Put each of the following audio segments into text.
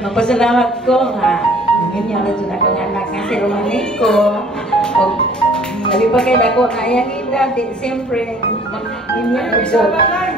Magpasalamat ko nga ninyo na dyan akong anak nga si Romanico. O labi pa kayo ako na iyang edad, siyempre ninyo na dyan.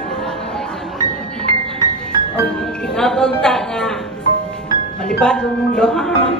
O kinatunta nga malipad yung mundo ha.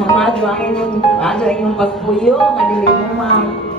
Namado ang inyong pagpuyo, nga dili mo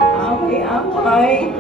away-away.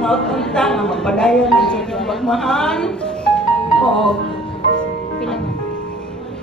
Maupunta nga magpadayon ng sa inyong pagmahal. O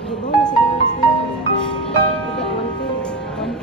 Ibaw na siguro sa 1K.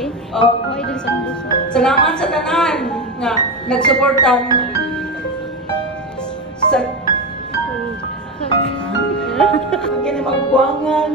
salamat sa tanan nga nagsuportan sa hindi magbuangan.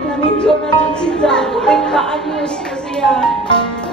Namidyo na dyan sila. Kung kaanyos na siya.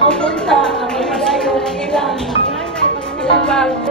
Maupunta nga magpadayon ng ilang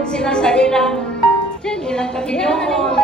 sila sa ilang kapinyong.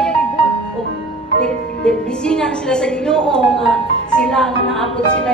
Bisingan sila sa Ginoo nga sila nga naabot sila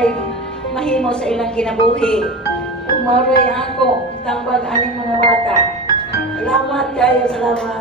mahimo sa ilang kinabuhi. Umaroy ako tambag aning mga bata. Salamat kayo, salamat.